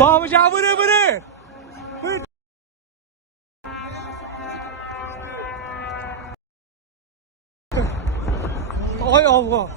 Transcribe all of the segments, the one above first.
Babacan vırı. Ay Allah.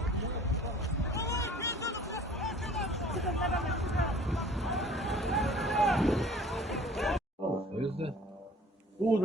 O.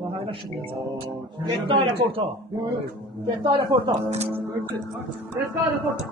Daha hayra şık yazar. Dettare porta. Dettare porta. Dettare porta.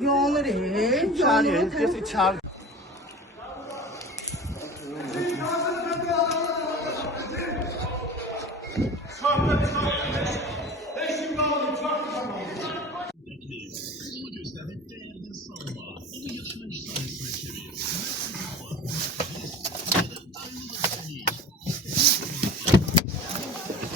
Yolları çağırıyor.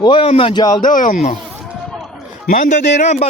O yandan geldi o yandan. Ben de deyirəm